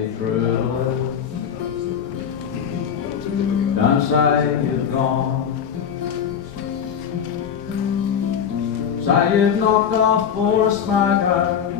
Hey, true love, don't say you've gone. Say you've knocked off for a smoker,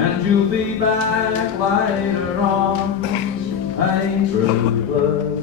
and you'll be back later on. Hey, true love.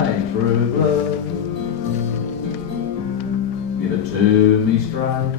Hey, true love. Give it to me straight,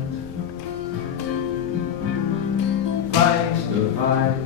face to face.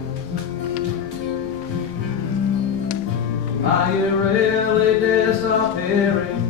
Are you really disappearing?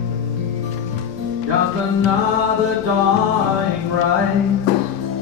Just another dying race.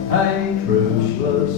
Hey, true love.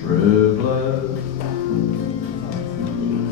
True love.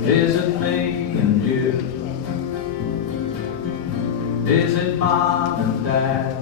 Is it me and you? Is it mom and dad?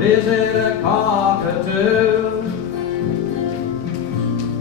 Is it a cockatoo?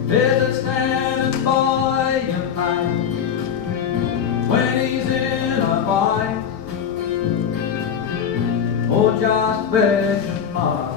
Is it standing by your mate when he's in a fight? Or just begging mud?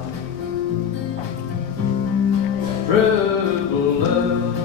True love,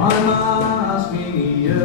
I'm asking you.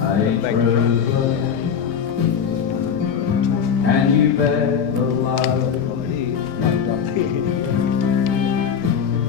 Hey, true love, can you bear the love?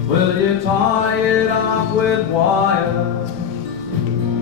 Will you tie it up with wire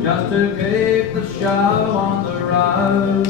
just to keep the show on the road?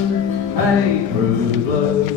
Hey, true love.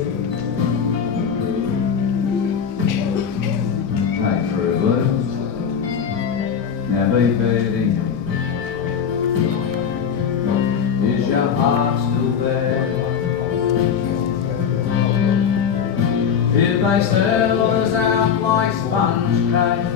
Hey, true love. Now be beating. Is your heart still there? If they sell us out like sponge cake,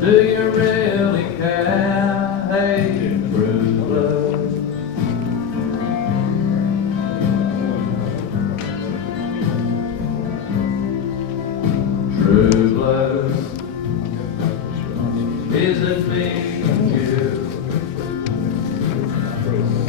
do you really care? Hey, true love. True love. Is it me and you?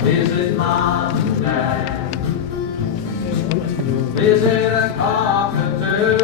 Is it mom and dad? Is it a cockatoo?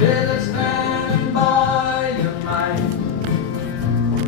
Is it standing by your mate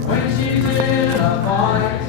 when she's in a fight?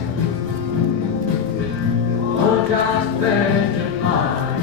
Or just begging mine?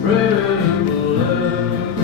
True love,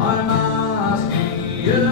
I'm asking you.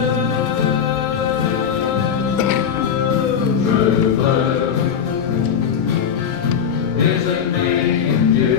True love. Is it me and you?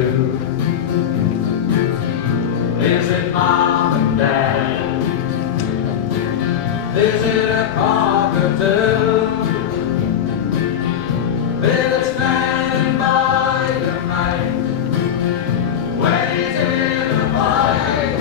Is it mom and dad? Is it a cockatoo? Is it standing by your mate when he's in a fight?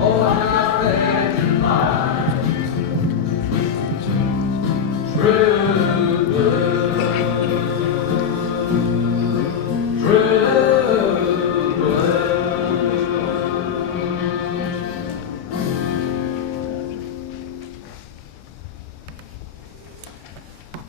Or just begging mine? True love.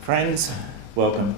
Friends, welcome.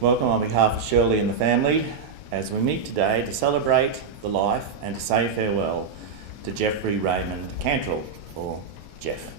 Welcome on behalf of Shirley and the family as we meet today to celebrate the life and to say farewell to Geoffrey Raymond Cantrill, or Geoff.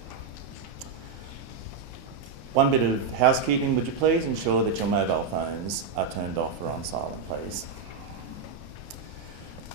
One bit of housekeeping, would you please ensure that your mobile phones are turned off or on silent, please.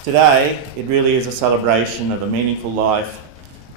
Today, it really is a celebration of a meaningful life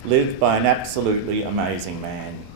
lived by an absolutely amazing man.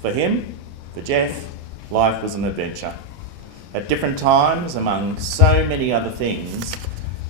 For him, for Geoff, life was an adventure. At different times, among so many other things,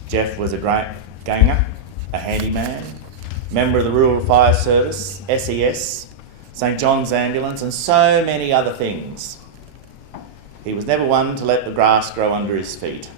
Geoff was a great ganger, a handyman, member of the Rural Fire Service, SES, St John's Ambulance, and so many other things. He was never one to let the grass grow under his feet.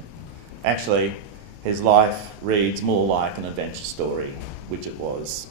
Actually, his life reads more like an adventure story, which it was.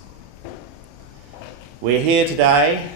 We're here today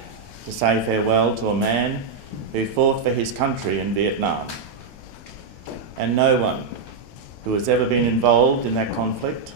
to say farewell to a man who fought for his country in Vietnam. And no one who has ever been involved in that conflict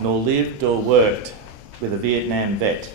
nor lived or worked with a Vietnam vet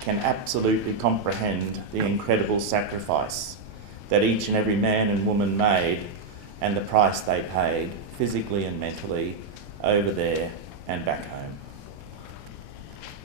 can absolutely comprehend the incredible sacrifice that each and every man and woman made and the price they paid physically and mentally over there and back home.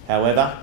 However,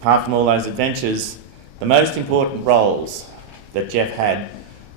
apart from all those adventures, the most important roles that Geoff had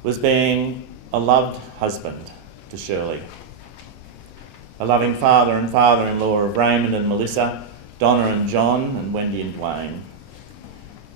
was being a loved husband to Shirley, a loving father and father-in-law of Raymond and Melissa, Donna and John, and Wendy and Dwayne.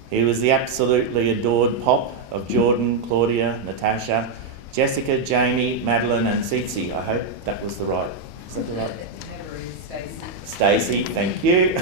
He was the absolutely adored pop of Jordan, Claudia, Natasha, Jessica, Jamie, Madeline and Tsitsi. I hope that was the right... Is that the right? Stacey, thank you.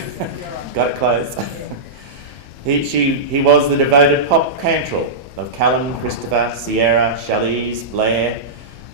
Got close. He was the devoted pop Cantrill of Callum, Christopher, Sierra, Charlize, Blair,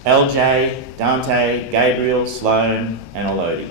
LJ, Dante, Gabriel, Sloane and Elodie.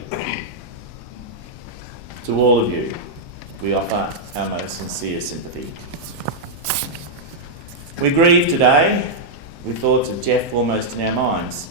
To all of you, we offer our most sincere sympathy. We grieve today with thoughts of Geoff foremost in our minds.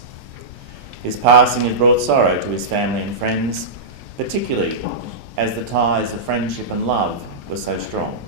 His passing has brought sorrow to his family and friends, particularly as the ties of friendship and love were so strong.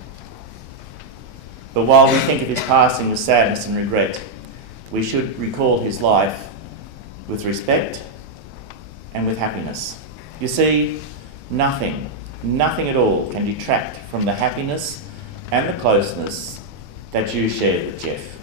But while we think of his passing with sadness and regret, we should recall his life with respect and with happiness. You see, nothing at all can detract from the happiness and the closeness that you shared with Geoff.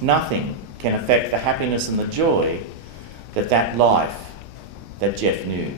Nothing can affect the happiness and the joy that life that Geoff knew.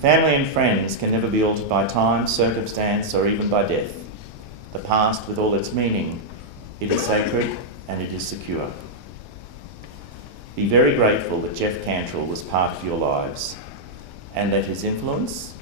Family and friends can never be altered by time, circumstance, or even by death. The past, with all its meaning, it is sacred and it is secure. Be very grateful that Geoff Cantrill was part of your lives and that his influence,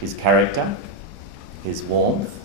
his character, his warmth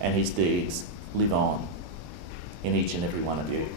and his deeds live on in each and every one of you.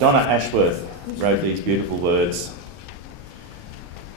Donna Ashworth wrote these beautiful words.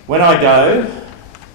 When I go,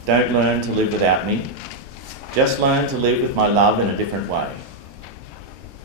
don't learn to live without me. Just learn to live with my love in a different way.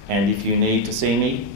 And if you need to see me,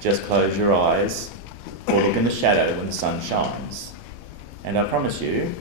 just close your eyes or look in the shadow when the sun shines. And I promise you,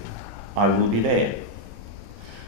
I will be there.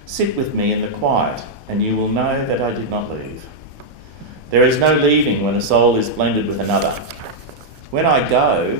Sit with me in the quiet and you will know that I did not leave. There is no leaving when a soul is blended with another. When I go,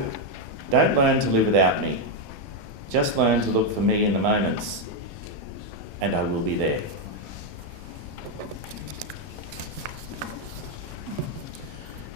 don't learn to live without me. Just learn to look for me in the moments, and I will be there.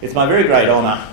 It's my very great honour,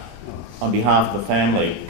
on behalf of the family,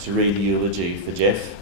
to read the eulogy for Geoff.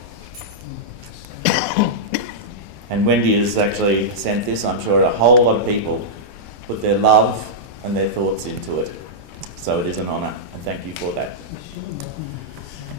And Wendy has actually sent this. I'm sure a whole lot of people put their love and their thoughts into it. So it is an honour, and thank you for that.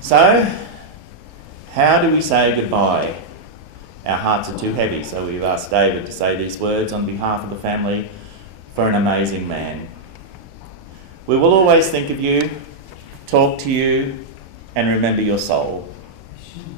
So, how do we say goodbye? Our hearts are too heavy, so we've asked David to say these words on behalf of the family for an amazing man. We will always think of you, talk to you, and remember your soul,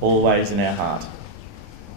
always in our heart.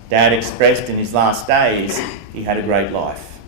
Dad expressed in his last days he had a great life.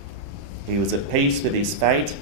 He was at peace with his fate,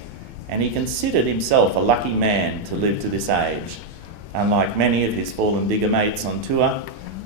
and he considered himself a lucky man to live to this age, unlike many of his fallen digger mates on tour,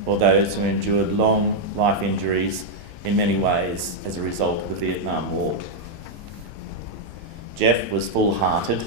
or those who endured long life injuries in many ways as a result of the Vietnam War. Geoff was full-hearted.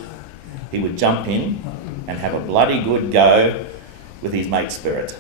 He would jump in and have a bloody good go with his mate spirit.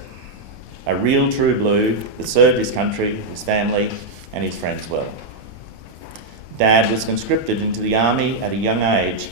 A real true blue that served his country, his family and his friends well. Dad was conscripted into the army at a young age,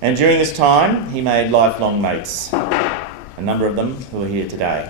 and during this time he made lifelong mates, a number of them who are here today.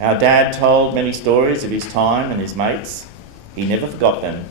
Our dad told many stories of his time and his mates. He never forgot them,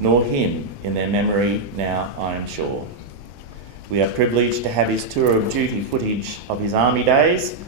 nor him in their memory now, I am sure. We are privileged to have his tour of duty footage of his army days.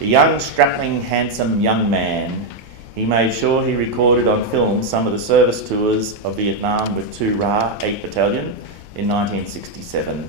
The young, strapping, handsome young man, he made sure he recorded on film some of the service tours of Vietnam with 2 RA 8 Battalion in 1967.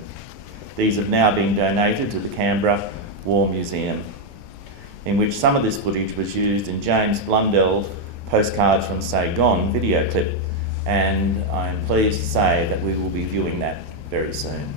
These have now been donated to the Canberra War Museum, in which some of this footage was used in James Blundell's Postcards from Saigon video clip, and I'm pleased to say that we will be viewing that very soon.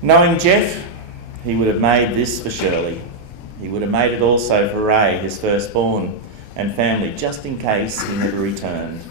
Knowing Geoff, he would have made this for Shirley. He would have made it also for Ray, his firstborn, and family, just in case he never returned.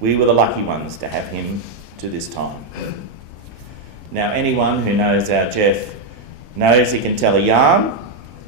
We were the lucky ones to have him to this time. Now, anyone who knows our Geoff knows he can tell a yarn,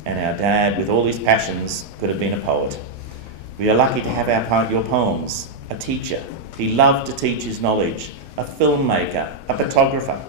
and our dad, with all his passions, could have been a poet. We are lucky to have your poems, a teacher. He loved to teach his knowledge, a filmmaker, a photographer.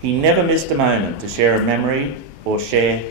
He never missed a moment to share a memory or share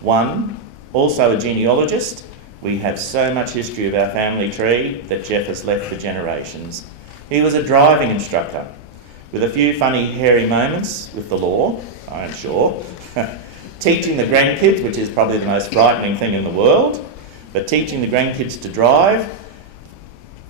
one. Also a genealogist. We have so much history of our family tree that Geoff has left for generations. He was a driving instructor, with a few funny hairy moments with the law, I am sure. Teaching the grandkids, which is probably the most frightening thing in the world, but teaching the grandkids to drive,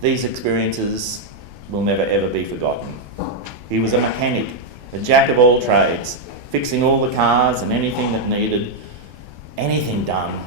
these experiences will never ever be forgotten. He was a mechanic, a jack of all trades, fixing all the cars and anything that needed anything done.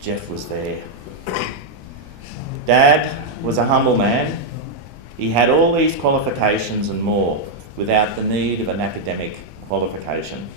Geoff was there. Dad was a humble man. He had all these qualifications and more without the need of an academic qualification.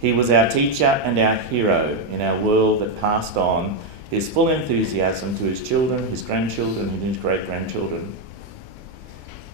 He was our teacher and our hero in our world that passed on his full enthusiasm to his children, his grandchildren and his great-grandchildren.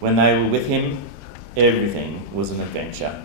When they were with him, everything was an adventure.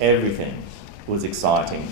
Everything was exciting.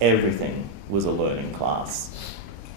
Everything was a learning class.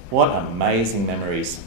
What amazing memories.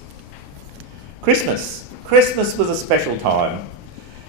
Christmas. Christmas was a special time.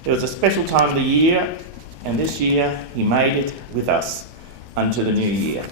It was a special time of the year, and this year he made it with us unto the new year.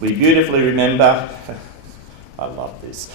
We beautifully remember, I love this,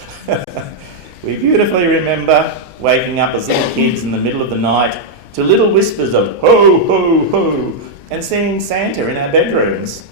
we beautifully remember waking up as little kids in the middle of the night to little whispers of ho, ho, ho, and seeing Santa in our bedrooms.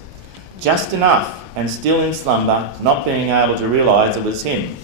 Just enough, and still in slumber, not being able to realise it was him.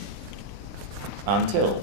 Until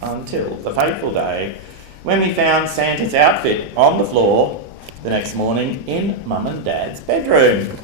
the fateful day when we found Santa's outfit on the floor the next morning in Mum and Dad's bedroom.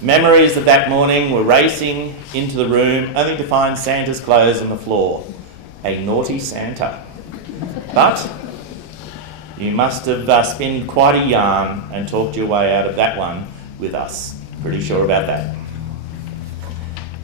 Memories of that morning were racing into the room only to find Santa's clothes on the floor. A naughty Santa. But you must have spinned quite a yarn and talked your way out of that one with us. Pretty sure about that.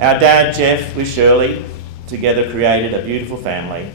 Our dad, Geoff, with Shirley, together created a beautiful family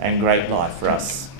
and great life for us.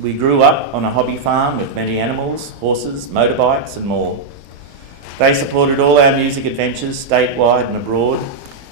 We grew up on a hobby farm with many animals, horses, motorbikes and more. They supported all our music adventures statewide and abroad,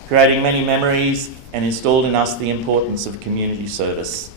creating many memories and installed in us the importance of community service.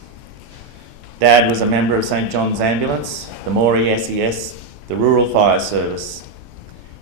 Dad was a member of St John's Ambulance, the Moree SES, the Rural Fire Service.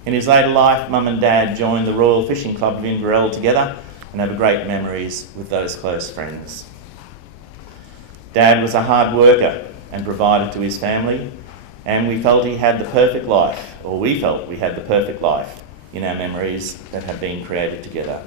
In his later life, Mum and Dad joined the Royal Fishing Club of Inverell together and have great memories with those close friends. Dad was a hard worker and provided to his family, and we felt he had the perfect life, or we felt we had the perfect life in our memories that have been created together.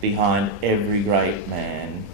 Behind every great man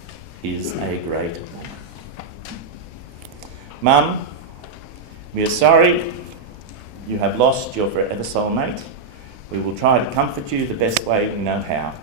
is a great woman. Mum, we are sorry you have lost your forever soulmate. We will try to comfort you the best way we know how.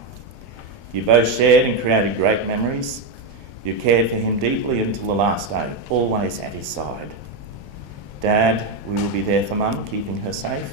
You both shared and created great memories. You cared for him deeply until the last day, always at his side. Dad, we will be there for Mum, keeping her safe.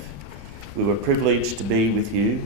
We were privileged to be with you,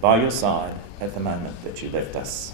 by your side, at the moment that you left us.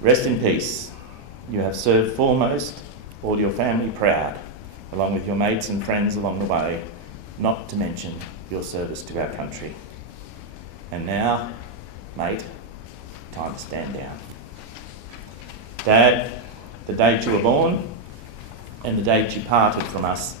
Rest in peace. You have served foremost all your family proud, along with your mates and friends along the way, not to mention your service to our country. And now, mate, time to stand down. Dad, the date you were born and the date you parted from us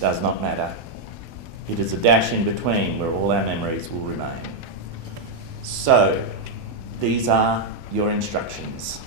does not matter. It is a dash in between where all our memories will remain. So, these are your instructions.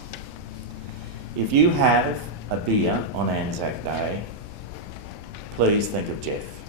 If you have a beer on Anzac Day, please think of Geoff.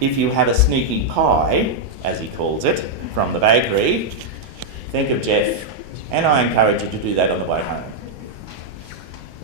If you have a sneaky pie, as he calls it, from the bakery, think of Geoff, and I encourage you to do that on the way home.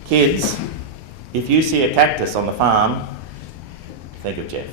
Kids, if you see a cactus on the farm, think of Geoff.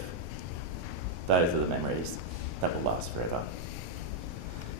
Those are the memories that will last forever.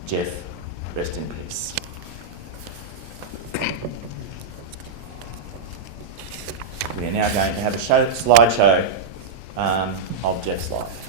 Geoff, rest in peace. We are now going to have a slideshow of Geoff's life.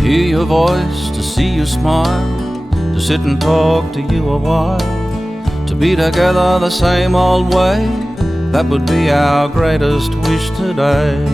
hear your voice, to see you smile, to sit and talk to you a while, to be together the same old way, that would be our greatest wish today.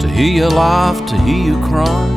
To hear you laugh, to hear you cry,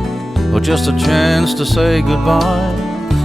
or just a chance to say goodbye,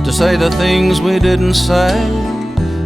to say the things we didn't say,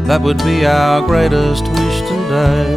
that would be our greatest wish today.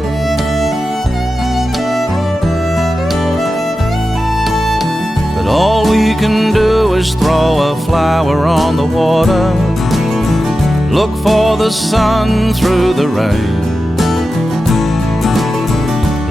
But all we can do is throw a flower on the water, look for the sun through the rain,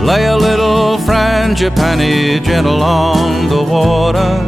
lay a little frangipani gentle on the water,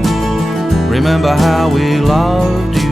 remember how we loved you.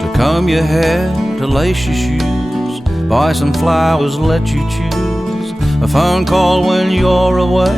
To comb your hair, to lace your shoes, buy some flowers, let you choose, a phone call when you're away,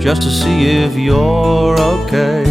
just to see if you're okay.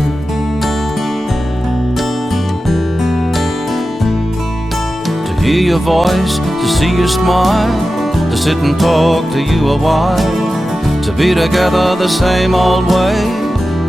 To hear your voice, to see you smile, to sit and talk to you a while, to be together the same old way,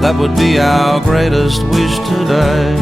that would be our greatest wish today.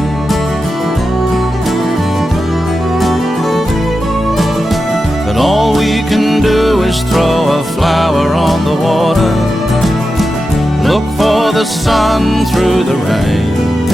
But all we can do is throw a flower on the water, look for the sun through the rain,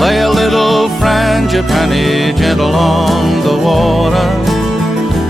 lay a little frangipani gentle on the water,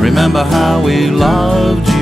remember how we loved you,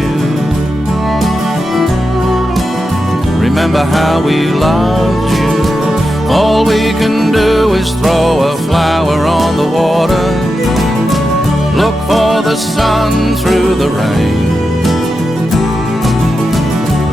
remember how we loved you. All we can do is throw a flower on the water, look for the sun through the rain,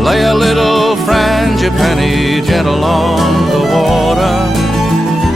lay a little frangipani gentle on the water,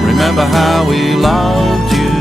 remember how we loved you,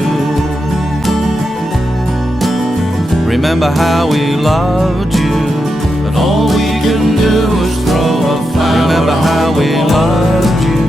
remember how we loved you. But all we can do is throw a flower, remember how we loved you,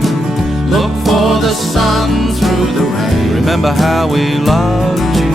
look for the sun through the rain, remember how we loved you.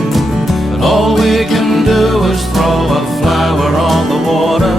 But all we can do is throw a flower on the water,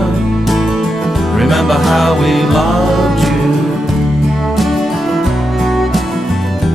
remember how we loved you,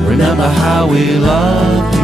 remember how we loved you.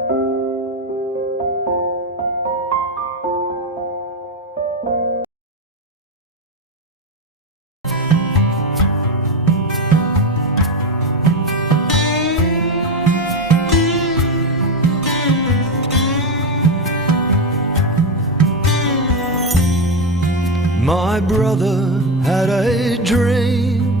My brother had a dream.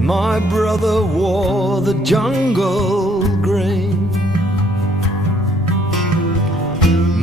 My brother wore the jungle green.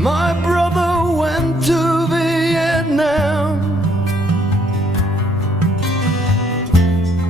My brother went to Vietnam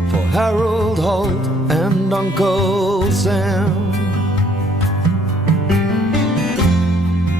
for Harold Holt and Uncle Sam.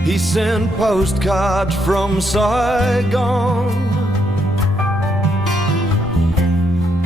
He sent postcards from Saigon.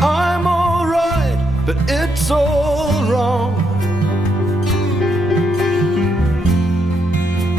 I'm all right, but it's all wrong.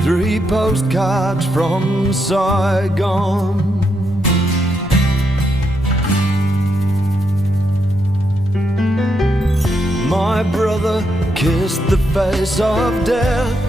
3 postcards from Saigon. My brother kissed the face of death.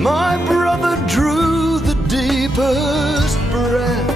My brother drew the deepest breath.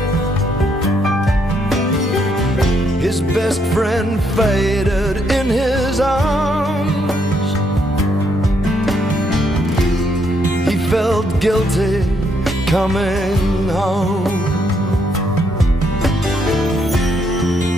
His best friend faded in his arms. He felt guilty coming home.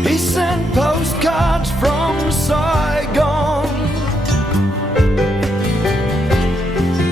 He sent postcards from Saigon.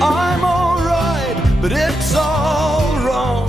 I'm all right, but it's all wrong.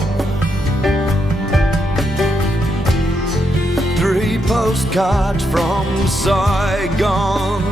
postcard from Saigon.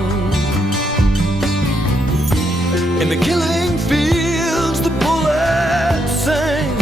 In the killing fields the bullets sing,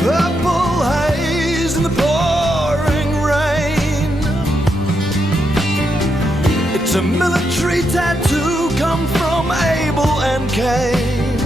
purple haze in the pouring rain. It's a military tattoo come from Abel and Cain.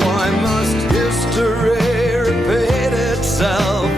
Why must history repeat itself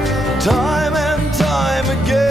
time and time again?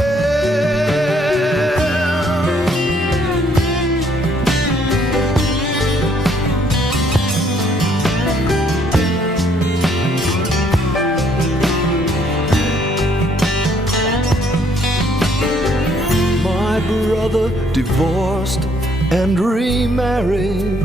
My brother divorced and remarried,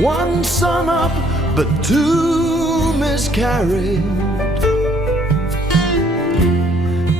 one son up but two miscarried.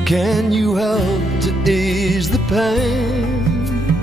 Can you help to ease the pain?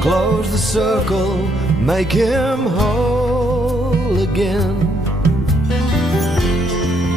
Close the circle, make him whole again.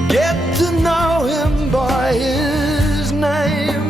Get to know him by his name.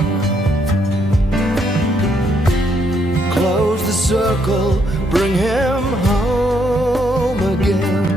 Close the circle, bring him home again.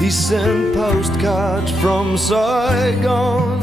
He sent postcards from Saigon,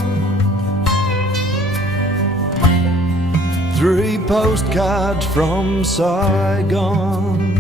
3 postcards from Saigon.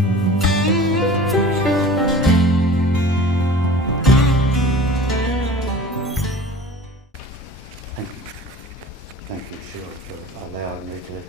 Thank you, Geoff, for allowing me to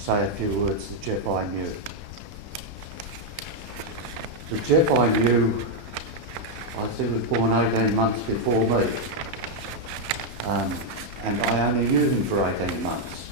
say a few words to Geoff I knew. The Geoff I knew, I think, was born 18 months before me, and I only knew him for 18 months.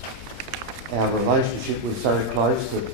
Our relationship was so close that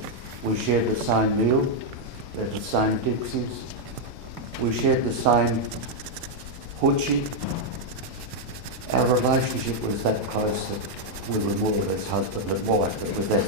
we shared the same meal, we had the same Dixies, we shared the same hoochie. Our relationship was that close that we were more or less husband and wife, but with that.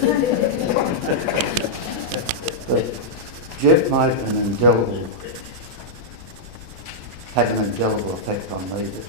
But Geoff made had an indelible effect on me. That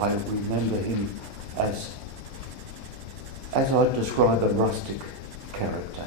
I remember him as I'd describe a rustic character,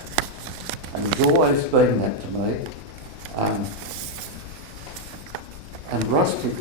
and he's always been that to me. And rustic,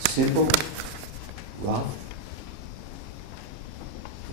simple, rough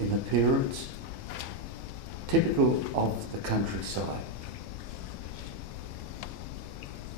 in appearance, typical of the countryside.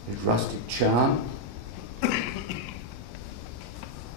His rustic charm,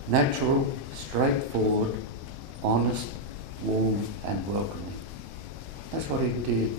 natural, straightforward, honest, warm and welcoming. That's what he did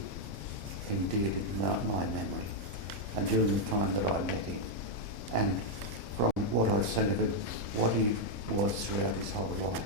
indeed in my memory and during the time that I met him, and from what I've seen of him, what he was throughout his whole life.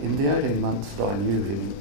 In the 18 months that I knew him,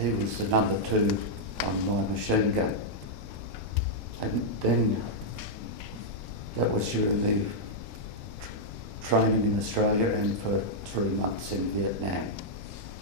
he was the number 2 on my machine gun. And then that was during the training in Australia and for 3 months in Vietnam.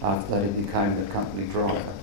After that he became the company driver.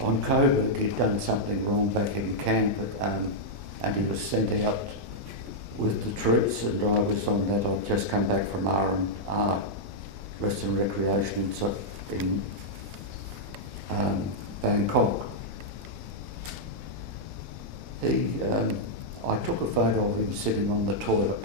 On Coburg he'd done something wrong back in camp, and he was sent out with the troops, and I was on that. I'd just come back from R&R, Rest and Recreation in Bangkok. I took a photo of him sitting on the toilet.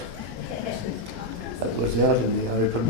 It was out in the open,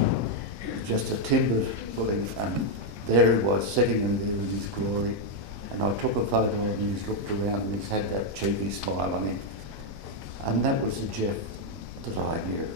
just a timber footing, and there he was sitting in there in his glory. And I took a photo of him, he's looked around and he's had that cheeky smile on him. And that was the Geoff that I knew.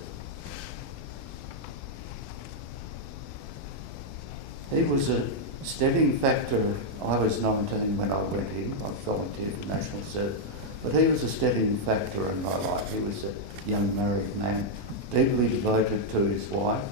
He was a steadying factor. I was 19 when I went in. I volunteered for National Service. But he was a steadying factor in my life. He was a young married man, deeply devoted to his wife.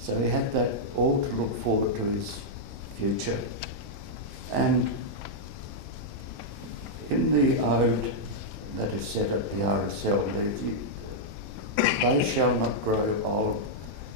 So he had that all to look forward to his future. And in the ode that is set at the RSL, they shall not grow old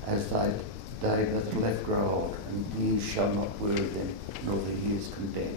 as they they that left grow old, and years shall not weary them, nor the years condemn.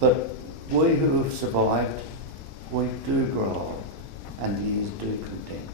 But we who have survived, we do grow old, and the years do condemn.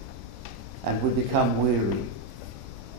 And we become weary,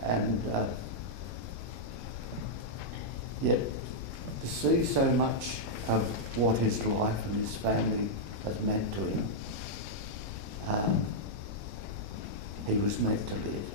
and yet to see so much of what his life and his family has meant to him, he was meant to live.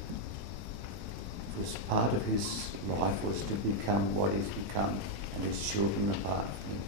It was part of his life was to become what he's become, and his children are part of him.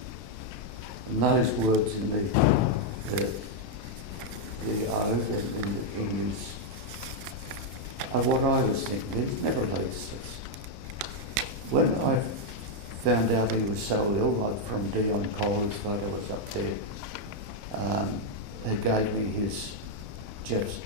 And those words in the oath and in his are what I was thinking. It never leaves us. When I found out he was so ill, like from Dion Cole's photo was up there, he gave me Geoff's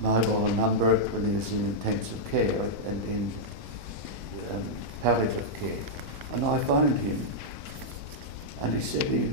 mobile number when he was in intensive care and in palliative care. And I phoned him, and he said he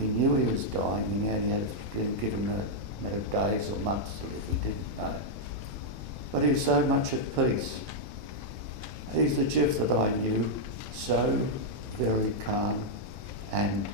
knew he was dying, and he had to give him a matter of days or months if he didn't know. But he was so much at peace. He's the Geoff that I knew, so very calm and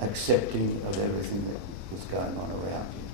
accepting of everything that was going on around him.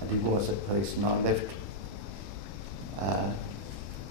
And he was at peace, and I left.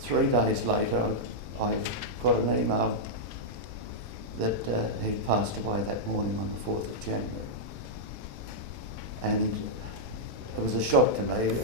3 days later, I got an email that he'd passed away that morning on the 4th of January. And it was a shock to me.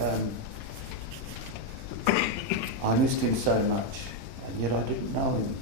I missed him so much, and yet I didn't know him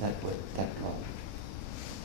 that long.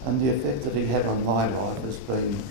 And the effect that he had on my life has been,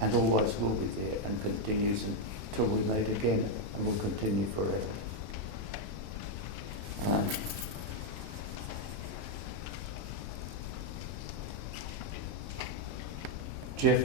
and always will be there, and continues until we meet again, and will continue forever. Geoff,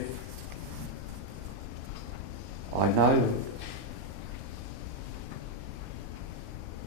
I know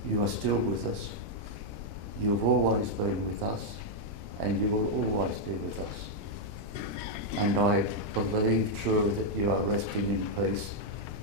you are still with us. You've always been with us, and you will always be with us. And I believe truly that you are resting in peace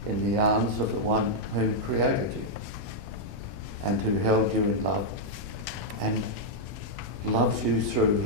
in the arms of the one who created you and who held you in love and loves you through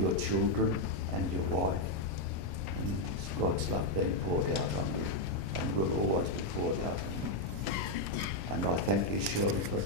your children and your wife. And God's love being poured out on you and will always be poured out on you. And I thank you, Shirley, for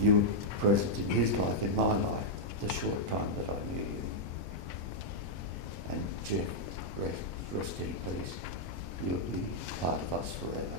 you present in his life, in my life, the short time that I knew you. And Geoff, rest in peace. You'll be part of us forever.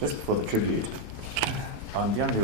Just before the tribute, I'm going to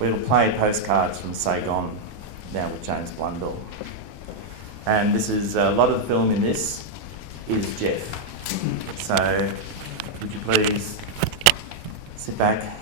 we'll play postcards from Saigon now with James Blundell. And this is a lot of the film in this is Geoff. So would you please sit back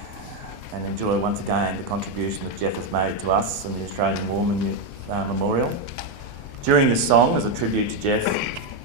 and enjoy once again the contribution that Geoff has made to us and the Australian War Memorial. During this song, as a tribute to Geoff,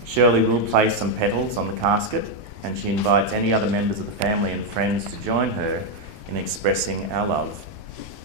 Shirley will place some petals on the casket, and she invites any other members of the family and friends to join her in expressing our love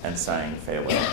and saying farewell.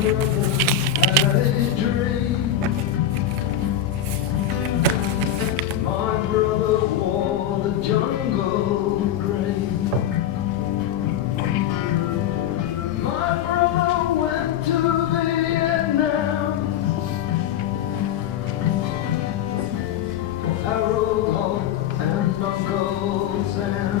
Harold and and Uncle Sam.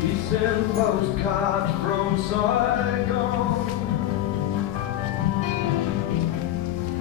He sent postcards from Saigon.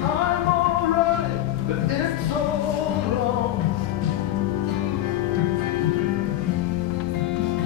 I'm alright, but it's all wrong.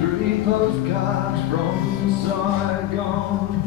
3 postcards from Saigon.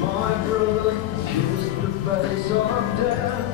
My brother kissed the face of death.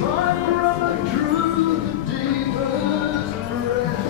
My brother drew the deepest breath.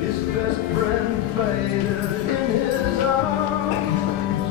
His best friend faded in his arms.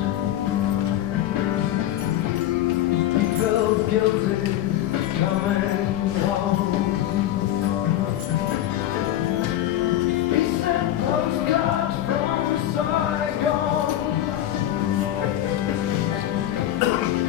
He felt guilty coming home. He sent postcards from Saigon.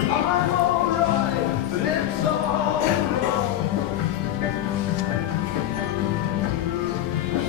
I'm alright, but it's all wrong.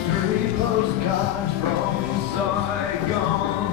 3 postcards from Saigon.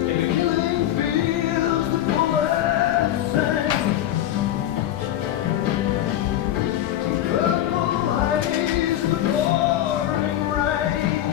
In the killing fields, the bullets sing. Purple haze, the pouring rain.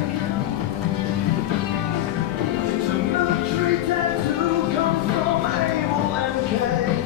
It's a military tattoo come from Abel and Cain.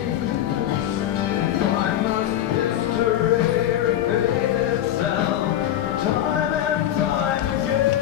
Why must history repeat itself time and time again?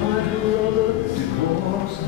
My brother divorced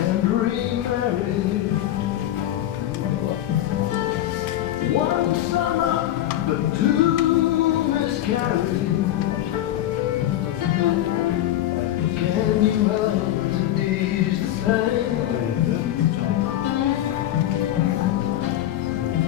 and remarried. One summer, but 2 miscarried. Can you help to ease the pain?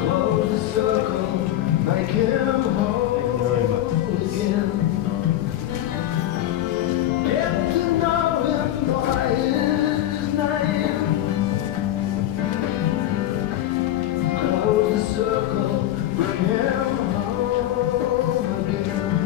Close the circle, make him whole again. Get to know him by his name. Close the circle, bring him home again.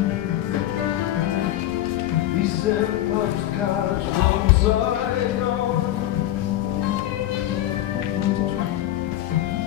He sent postcards from Saigon.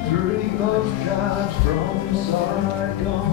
3 postcards from Saigon.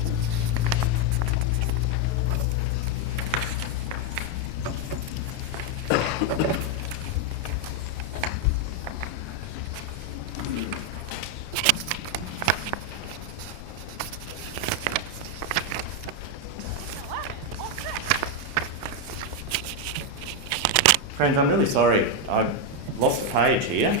Friends, I'm really sorry. I lost the page here.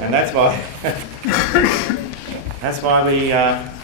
And that's why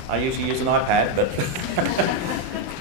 I usually use an iPad, but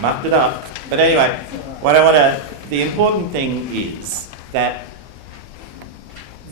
mucked it up. But anyway, the important thing is that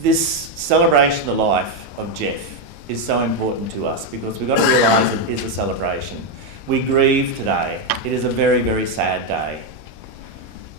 this celebration of the life of Geoff is so important to us because we've got to realise it is a celebration. We grieve today. It is a very, very sad day.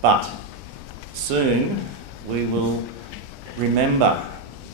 But soon we will remember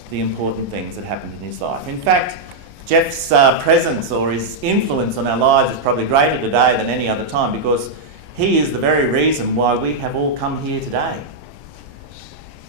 the important things that happened in his life. In fact, Geoff's presence or his influence on our lives is probably greater today than any other time because he is the very reason why we have all come here today.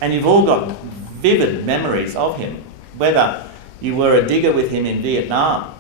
And you've all got vivid memories of him, whether you were a digger with him in Vietnam,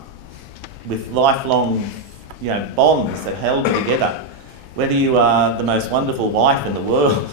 with lifelong bonds that held you together, whether you are the most wonderful wife in the world,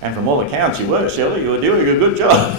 and from all accounts you were, Shelley, you were doing a good job.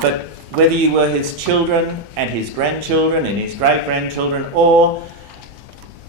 But whether you were his children and his grandchildren and his great-grandchildren, or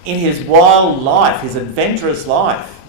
in his wild life, his adventurous life,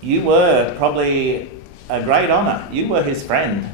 you were probably a great honour. You were his friend.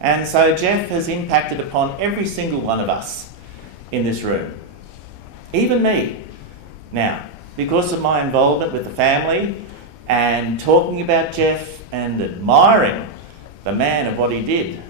And so Geoff has impacted upon every single one of us in this room. Even me. Now, because of my involvement with the family and talking about Geoff and admiring the man of what he did,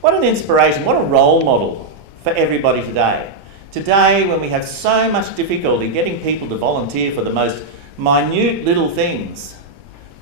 what an inspiration, what a role model for everybody today. Today, when we have so much difficulty getting people to volunteer for the most minute little things,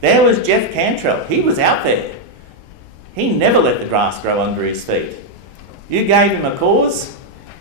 there was Geoff Cantrill. He was out there. He never let the grass grow under his feet. You gave him a cause,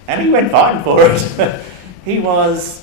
and he went fighting for it. He was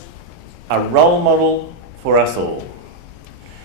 a role model for us all.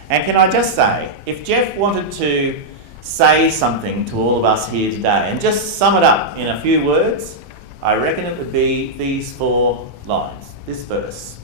And can I just say, if Geoff wanted to say something to all of us here today and just sum it up in a few words, I reckon it would be these 4 lines, this verse.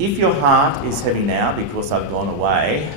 If your heart is heavy now because I've gone away,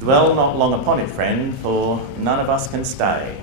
dwell not long upon it, friend, for none of us can stay.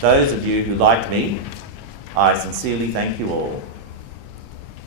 Those of you who liked me, I sincerely thank you all.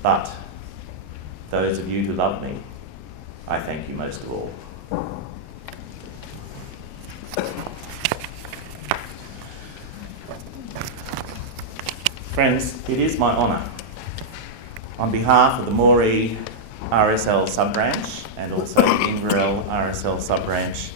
But those of you who love me, I thank you most of all. Friends, it is my honour, on behalf of the Moree RSL sub-branch and also the Inverell RSL sub-branch,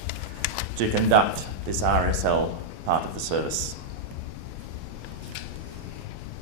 to conduct this RSL part of the service.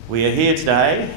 We are here today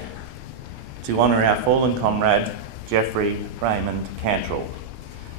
to honour our fallen comrade, Geoffrey Raymond Cantrill,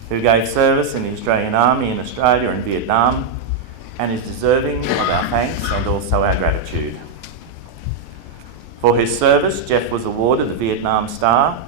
who gave service in the Australian Army in Australia and Vietnam and is deserving of our thanks and also our gratitude. For his service, Geoff was awarded the Vietnam Star,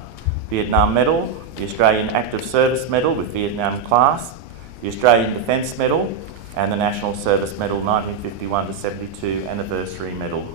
Vietnam Medal, the Australian Active Service Medal with Vietnam Class, the Australian Defence Medal, and the National Service Medal 1951 to 72 Anniversary Medal.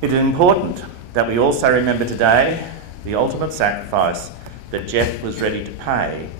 It is important that we also remember today the ultimate sacrifice that Geoff was ready to pay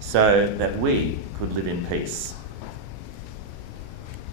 so that we could live in peace.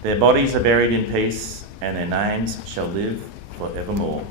Their bodies are buried in peace, and their names shall live forevermore.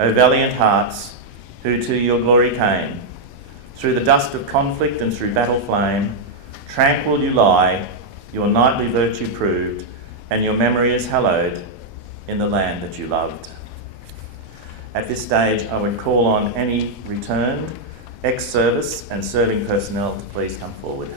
O valiant hearts, who to your glory came, through the dust of conflict and through battle flame, tranquil you lie, your knightly virtue proved, and your memory is hallowed in the land that you loved. At this stage, I would call on any returned, ex-service and serving personnel to please come forward.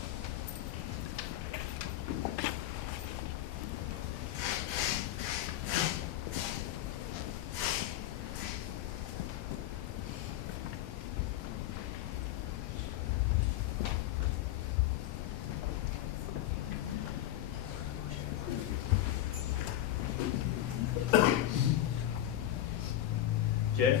Geoff,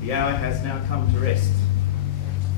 the hour has now come to rest.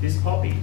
This poppy,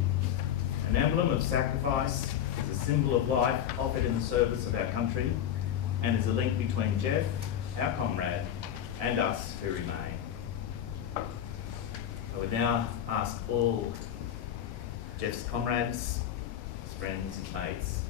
an emblem of sacrifice, is a symbol of life offered in the service of our country and is a link between Geoff, our comrade, and us who remain. I would now ask all Geoff's comrades, his friends, his mates,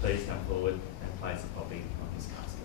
please come forward and place a copy on his casket.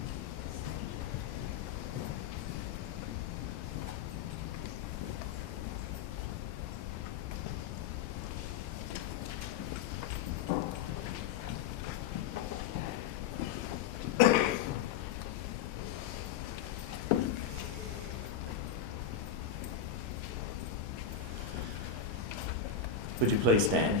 Would you please stand?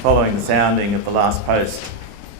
Following the sounding of the last post,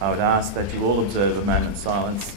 I would ask that you all observe a moment's silence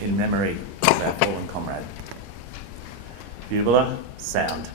in memory of our fallen comrade. Bugler, sound.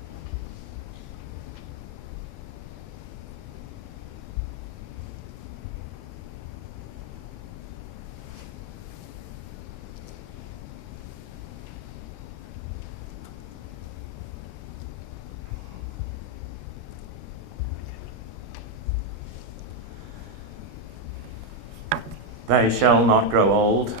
They shall not grow old,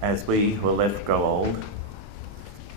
as we who are left grow old.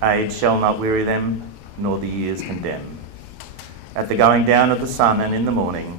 Age shall not weary them, nor the years condemn. At the going down of the sun and in the morning,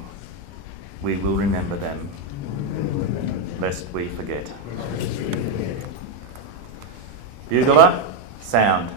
we will remember them, lest we forget. Bugler, sound.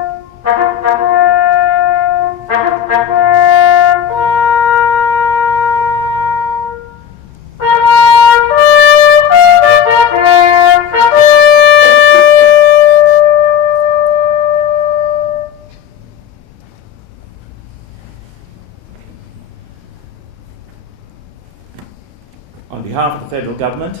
On behalf of the Federal Government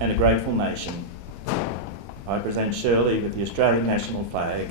and a grateful nation, I present Shirley with the Australian national flag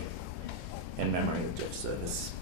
in memory of Geoff's service.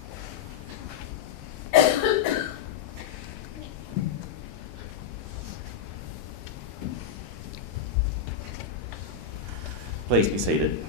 Please be seated.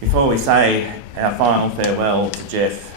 Before we say our final farewell to Geoff,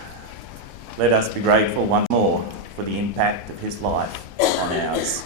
let us be grateful once more for the impact of his life on ours.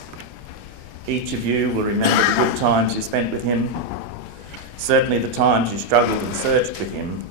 Each of you will remember the good times you spent with him, certainly the times you struggled and searched with him.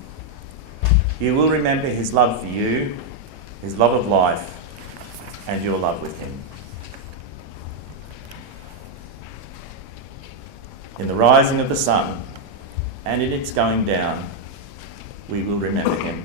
You will remember his love for you, his love of life, and your love with him. In the rising of the sun and in its going down, we will remember him.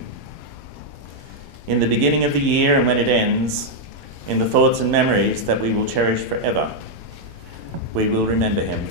In the beginning of the year and when it ends, in the thoughts and memories that we will cherish forever, we will remember him.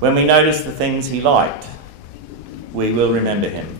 When we notice the things he liked, we will remember him.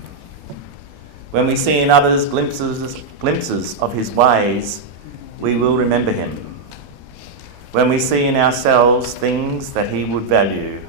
When we see in others glimpses of his ways, we will remember him. When we see in ourselves things that he would value,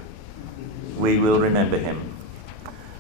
we will remember him.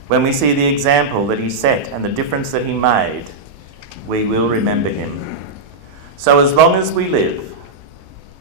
When we see the example that he set and the difference that he made, we will remember him. So as long as we live,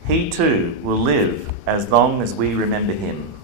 he too will live as long as we remember him.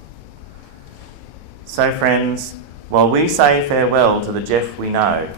So friends, while we say farewell to the Geoff we know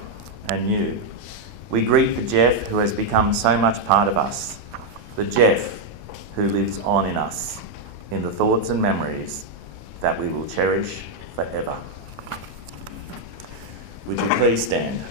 and knew, we greet the Geoff who has become so much part of us, the Geoff who lives on in us, in the thoughts and memories that we will cherish forever. Would you please stand?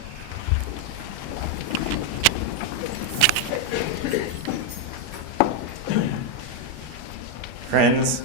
Friends,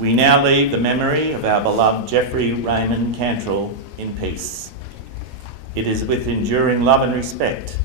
we now leave the memory of our beloved Geoffrey Raymond Cantrill in peace. It is with enduring love and respect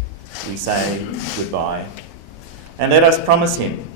we say goodbye, and let us promise him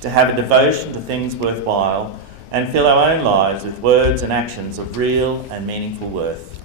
to have a devotion to things worthwhile and fill our own lives with words and actions of real and meaningful worth.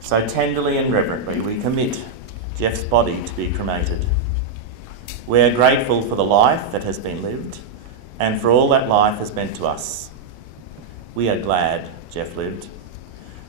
So tenderly and reverently we commit Geoff's body to be cremated. We are grateful for the life that has been lived and for all that life has meant to us. We are glad Geoff lived.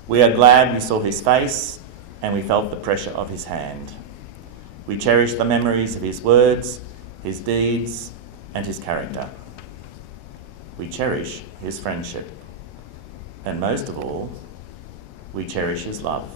We are glad we saw his face and we felt the pressure of his hand. We cherish the memories of his words, his deeds, and his character. We cherish his friendship. And most of all, we cherish his love.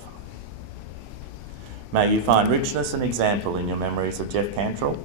May you find richness and example in your memories of Geoff Cantrill.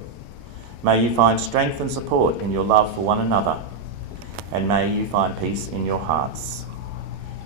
May you find strength and support in your love for one another. And may you find peace in your hearts.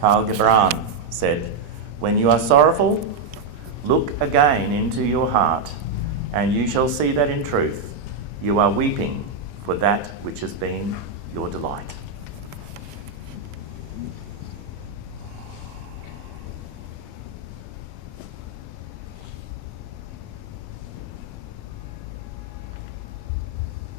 Kyle Gibran said, "When you are sorrowful, look again into your heart, and you shall see that in truth you are weeping for that which has been your delight."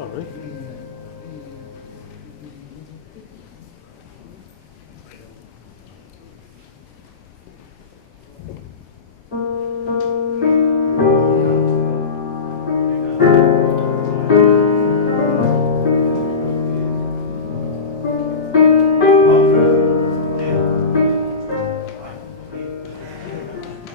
Sorry.